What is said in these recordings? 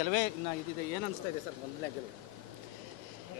ಕೆಲವೇ ಇನ್ನು ಇದಿದೆ, ಏನು ಅನಿಸ್ತಾ ಇದೆ ಸರ್ ಮೊದಲನೇ ಗೆಲುವು?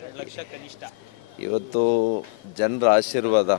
2 ಲಕ್ಷ ಕನಿಷ್ಠ. ಇವತ್ತು ಜನರ ಆಶೀರ್ವಾದ,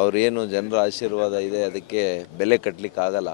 ಅವರೇನು ಜನರ ಆಶೀರ್ವಾದ ಇದೆ ಅದಕ್ಕೆ ಬೆಲೆ ಕಟ್ಟಲಿಕ್ಕಾಗಲ್ಲ.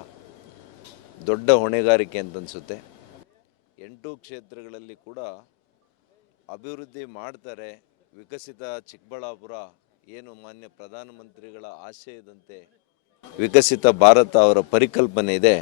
ದೊಡ್ಡ ಹೊಣೆಗಾರಿಕೆ ಅಂತ ಅನಿಸುತ್ತೆ. 8 ಕ್ಷೇತ್ರಗಳಲ್ಲಿ ಕೂಡ ಅಭಿವೃದ್ಧಿ ಮಾಡ್ತಾರೆ. ವಿಕಸಿತ ಚಿಕ್ಕಬಳ್ಳಾಪುರ ಏನು ಮಾನ್ಯ ಪ್ರಧಾನಮಂತ್ರಿಗಳ ಆಶಯದಂತೆ ವಿಕಸಿತ ಭಾರತ ಅವರ ಪರಿಕಲ್ಪನೆ ಇದೆ,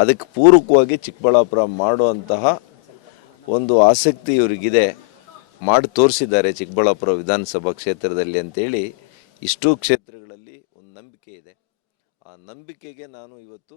ಅದಕ್ಕೆ ಪೂರಕವಾಗಿ ಚಿಕ್ಕಬಳ್ಳಾಪುರ ಮಾಡುವಂತಹ ಒಂದು ಆಸಕ್ತಿ ಇವರಿಗಿದೆ. ಮಾಡಿ ತೋರಿಸಿದ್ದಾರೆ ಚಿಕ್ಕಬಳ್ಳಾಪುರ ವಿಧಾನಸಭಾ ಕ್ಷೇತ್ರದಲ್ಲಿ ಅಂತೇಳಿ ಇಷ್ಟೂ ಕ್ಷೇತ್ರಗಳಲ್ಲಿ ಒಂದು ನಂಬಿಕೆ ಇದೆ. ಆ ನಂಬಿಕೆಗೆ ನಾನು ಇವತ್ತು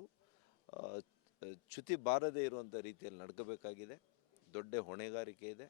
ಚ್ಯುತಿ ಬಾರದೇ ಇರುವಂಥ ರೀತಿಯಲ್ಲಿ ನಡ್ಕೋಬೇಕಾಗಿದೆ. ದೊಡ್ಡ ಹೊಣೆಗಾರಿಕೆ ಇದೆ.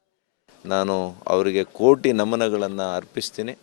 ನಾನು ಅವರಿಗೆ ಕೋಟಿ ನಮನಗಳನ್ನು ಅರ್ಪಿಸ್ತೀನಿ.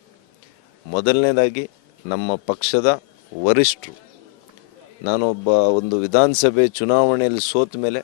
ಮೊದಲನೇದಾಗಿ ನಮ್ಮ ಪಕ್ಷದ ವರಿಷ್ಠರು, ನಾನೊಬ್ಬ ಒಂದು ವಿಧಾನಸಭೆ ಚುನಾವಣೆಯಲ್ಲಿ ಸೋತ ಮೇಲೆ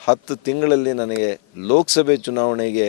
10 ತಿಂಗಳಲ್ಲಿ ನನಗೆ ಲೋಕಸಭೆ ಚುನಾವಣೆಗೆ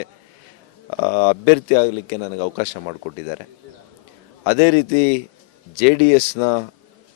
ಅಭ್ಯರ್ಥಿ ಆಗಲಿಕ್ಕೆ ನನಗೆ ಅವಕಾಶ ಮಾಡಿಕೊಟ್ಟಿದ್ದಾರೆ. ಅದೇ ರೀತಿ JDSನ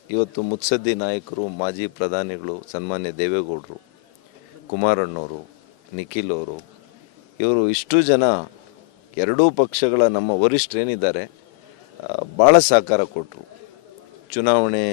ಇವತ್ತು ಮುತ್ಸದ್ದಿ ನಾಯಕರು, ಮಾಜಿ ಪ್ರಧಾನಿಗಳು ಸನ್ಮಾನ್ಯ ದೇವೇಗೌಡರು, ಕುಮಾರಣ್ಣವರು, ನಿಖಿಲ್ ಅವರು, ಇವರು ಇಷ್ಟು ಜನ ಎರಡೂ ಪಕ್ಷಗಳ ನಮ್ಮ ವರಿಷ್ಠರೇನಿದ್ದಾರೆ ಭಾಳ ಸಹಕಾರ ಕೊಟ್ಟರು ಚುನಾವಣೆ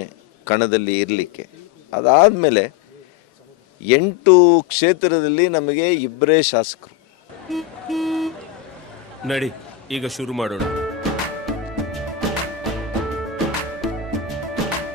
ಕಣದಲ್ಲಿ ಇರಲಿಕ್ಕೆ. ಅದಾದಮೇಲೆ 8 ಕ್ಷೇತ್ರದಲ್ಲಿ ನಮಗೆ 2 ಶಾಸಕರು. ನಡಿ ಈಗ ಶುರು ಮಾಡೋಣ.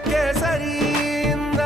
ಕೇಸರಿಯಿಂದ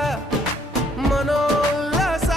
ಮನೋಲ್ಲಾಸ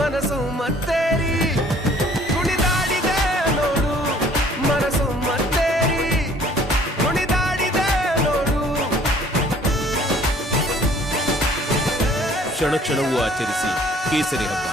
ಮನಸ್ಸು ಮತ್ತೇರಿ ಕುಣಿದಾಡಿದೆ ನೋಡು, ಮನಸ್ಸು ಮತ್ತೇರಿ ಕುಣಿದಾಡಿದೆ ನೋಡು. ಕ್ಷಣ ಕ್ಷಣವೂ ಆಚರಿಸಿ ಕೇಸರಿ ಹಬ್ಬ.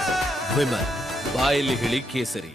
ವಿಮಲ್ ಬಾಯಲ್ಲಿ ಹೇಳಿ ಕೇಸರಿ.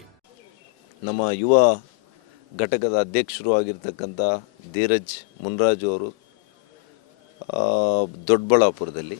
ನಮ್ಮ ಯುವ ಘಟಕದ ಅಧ್ಯಕ್ಷರು ಆಗಿರ್ತಕ್ಕಂಥ ಧೀರಜ್ ಮುನ್ರಾಜು ಅವರು ದೊಡ್ಡಬಳ್ಳಾಪುರದಲ್ಲಿ,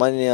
ಮಾನ್ಯ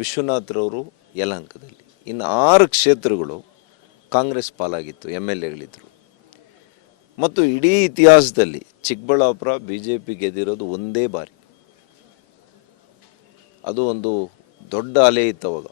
ವಿಶ್ವನಾಥ್ರವರು ಯಲಹಂಕದಲ್ಲಿ. ಇನ್ನು 6 ಕ್ಷೇತ್ರಗಳು ಕಾಂಗ್ರೆಸ್ ಪಾಲಾಗಿತ್ತು, MLAಗಳಿದ್ದರು. ಮತ್ತು ಇಡೀ ಇತಿಹಾಸದಲ್ಲಿ ಚಿಕ್ಕಬಳ್ಳಾಪುರ BJP ಗೆದ್ದಿರೋದು ಒಂದೇ ಬಾರಿ. ಅದು ಒಂದು ದೊಡ್ಡ ಅಲೆ ಇತ್ತು ಅವಾಗ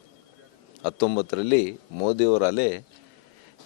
19ರಲ್ಲಿ ಮೋದಿಯವರ ಅಲೆ.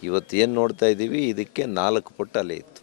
ಇವತ್ತು ಏನು ನೋಡ್ತಾ ಇದ್ದೀವಿ, ಇದಕ್ಕೆ 4 ಪಟ್ಟು ಅಲೆ ಇತ್ತು.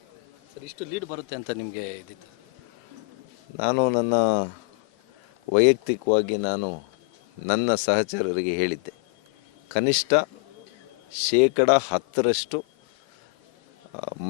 ಸರ್, ಇಷ್ಟು ಲೀಡ್ ಬರುತ್ತೆ ಅಂತ ನಿಮಗೆ ಇದ್ದಿತ್ತು? ನಾನು ನನ್ನ ವೈಯಕ್ತಿಕವಾಗಿ ನನ್ನ ಸಹಚರರಿಗೆ ಹೇಳಿದ್ದೆ, ಕನಿಷ್ಠ 10%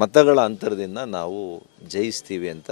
ಮತಗಳ ಅಂತರದಿಂದ ನಾವು ಜಯಿಸ್ತೀವಿ ಅಂತ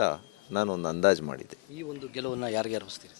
ನಾನು ಒಂದು ಅಂದಾಜು ಮಾಡಿದ್ದೆ. ಈ ಒಂದು ಗೆಲುವನ್ನು ಯಾರಿಗೆ ಅರ್ಪಿಸ್ತೀರಿ?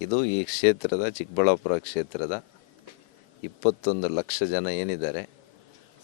ಇದು ಈ ಕ್ಷೇತ್ರದ, ಚಿಕ್ಕಬಳ್ಳಾಪುರ ಕ್ಷೇತ್ರದ 21 ಲಕ್ಷ ಜನ ಏನಿದ್ದಾರೆ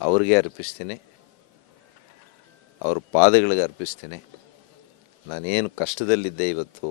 ಅವ್ರಿಗೆ ಅರ್ಪಿಸ್ತೀನಿ, ಅವ್ರ ಪಾದಗಳಿಗೆ ಅರ್ಪಿಸ್ತೀನಿ. ನಾನೇನು ಕಷ್ಟದಲ್ಲಿದ್ದೆ, ಇವತ್ತು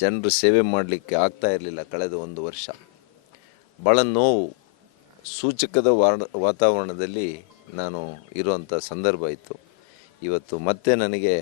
ಜನರು ಸೇವೆ ಮಾಡಲಿಕ್ಕೆ ಆಗ್ತಾ ಇರಲಿಲ್ಲ ಕಳೆದ 1 ವರ್ಷ. ಭಾಳ ನೋವು, ಸೂಚಕದ ವಾತಾವರಣದಲ್ಲಿ ನಾನು ಇರುವಂಥ ಸಂದರ್ಭ ಇತ್ತು. ಇವತ್ತು ಮತ್ತೆ ನನಗೆ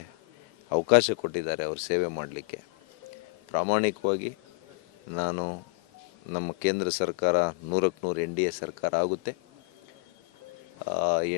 ಅವಕಾಶ ಕೊಟ್ಟಿದ್ದಾರೆ ಅವ್ರ ಸೇವೆ ಮಾಡಲಿಕ್ಕೆ. ಪ್ರಾಮಾಣಿಕವಾಗಿ ನಾನು ನಮ್ಮ ಕೇಂದ್ರ ಸರ್ಕಾರ 100ಕ್ಕೆ 100 NDA ಸರ್ಕಾರ ಆಗುತ್ತೆ.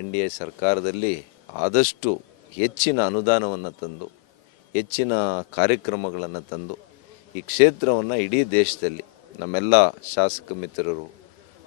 NDA ಸರ್ಕಾರದಲ್ಲಿ ಆದಷ್ಟು ಹೆಚ್ಚಿನ ಅನುದಾನವನ್ನು ತಂದು, ಹೆಚ್ಚಿನ ಕಾರ್ಯಕ್ರಮಗಳನ್ನು ತಂದು ಈ ಕ್ಷೇತ್ರವನ್ನು ಇಡೀ ದೇಶದಲ್ಲಿ ನಮ್ಮೆಲ್ಲ ಶಾಸಕ ಮಿತ್ರರು,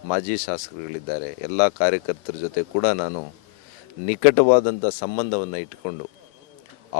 ಮಾಜಿ ಶಾಸಕರುಗಳಿದ್ದಾರೆ, ಎಲ್ಲ ಕಾರ್ಯಕರ್ತರ ಜೊತೆ ಕೂಡ ನಾನು ನಿಕಟವಾದಂಥ ಸಂಬಂಧವನ್ನು ಇಟ್ಟುಕೊಂಡು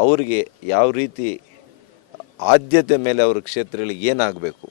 ಅವರಿಗೆ ಯಾವ ರೀತಿ ಆದ್ಯತೆ ಮೇಲೆ ಅವ್ರ ಕ್ಷೇತ್ರಗಳಿಗೆ ಏನಾಗಬೇಕು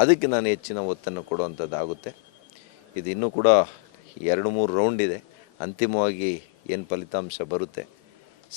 ಅದಕ್ಕೆ ನಾನು ಹೆಚ್ಚಿನ ಒತ್ತನ್ನು ಕೊಡುವಂಥದ್ದಾಗುತ್ತೆ. ಇದು ಇನ್ನೂ ಕೂಡ 2-3 ರೌಂಡ್ ಇದೆ. ಅಂತಿಮವಾಗಿ ಏನು ಫಲಿತಾಂಶ ಬರುತ್ತೆ,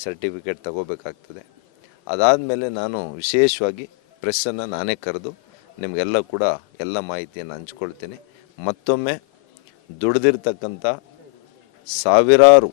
ಸರ್ಟಿಫಿಕೇಟ್ ತಗೋಬೇಕಾಗ್ತದೆ. ಅದಾದಮೇಲೆ ನಾನು ವಿಶೇಷವಾಗಿ ಪ್ರೆಸ್ಸನ್ನು ನಾನೇ ಕರೆದು ನಿಮಗೆಲ್ಲ ಕೂಡ ಎಲ್ಲ ಮಾಹಿತಿಯನ್ನು ಹಂಚ್ಕೊಳ್ತೀನಿ. ಮತ್ತೊಮ್ಮೆ ದುಡಿದಿರ್ತಕ್ಕಂಥ ಸಾವಿರಾರು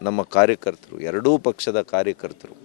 ನಮ್ಮ ಕಾರ್ಯಕರ್ತರು, ಎರಡೂ ಪಕ್ಷದ ಕಾರ್ಯಕರ್ತರು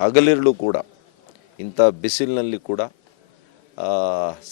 ಹಗಲಿರುಳು ಕೂಡ ಇಂಥ ಬಿಸಿಲಿನಲ್ಲಿ ಕೂಡ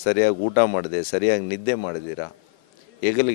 ಸರಿಯಾಗಿ ಊಟ ಮಾಡದೆ, ಸರಿಯಾಗಿ ನಿದ್ದೆ ಮಾಡಿದ್ದೀರಾ,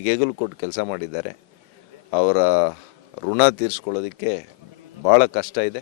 ಹೆಗಲು ಕೊಟ್ಟು ಕೆಲಸ ಮಾಡಿದ್ದಾರೆ. ಅವರ ಋಣ ತೀರಿಸ್ಕೊಳ್ಳೋದಕ್ಕೆ ಭಾಳ ಕಷ್ಟ ಇದೆ.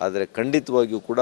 ಆದರೆ ಖಂಡಿತವಾಗಿಯೂ ಕೂಡ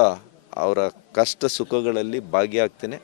ಅವರ ಕಷ್ಟ ಸುಖಗಳಲ್ಲಿ ಭಾಗಿಯಾಗ್ತೇನೆ.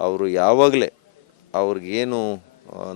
ಅವರು ಯಾವಾಗಲೇ ಅವ್ರಿಗೇನು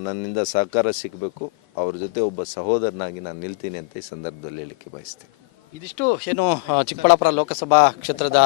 ನನ್ನಿಂದ ಸಹಕಾರ ಸಿಗಬೇಕು, ಅವ್ರ ಜೊತೆ ಒಬ್ಬ ಸಹೋದರನಾಗಿ ನಾನು ನಿಲ್ತೀನಿ ಅಂತ ಈ ಸಂದರ್ಭದಲ್ಲಿ ಹೇಳಲಿಕ್ಕೆ ಬಯಸ್ತೇನೆ. ಇದಿಷ್ಟು ಏನು ಚಿಕ್ಕಬಳ್ಳಾಪುರ ಲೋಕಸಭಾ ಕ್ಷೇತ್ರದ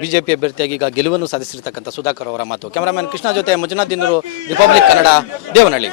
ಬಿಜೆಪಿ ಅಭ್ಯರ್ಥಿಯಾಗಿ ಈಗ ಗೆಲುವನ್ನು ಸಾಧಿಸಿರ್ತಕ್ಕಂಥ ಸುಧಾಕರ್ ಅವರ ಮಾತು. ಕ್ಯಾಮರಾಮನ್ ಕೃಷ್ಣ ಜೊತೆ ಮಂಜುನಾಥ್ ದಿನೂರು, ರಿಪಬ್ಲಿಕ್ ಕನ್ನಡ, ದೇವನಹಳ್ಳಿ.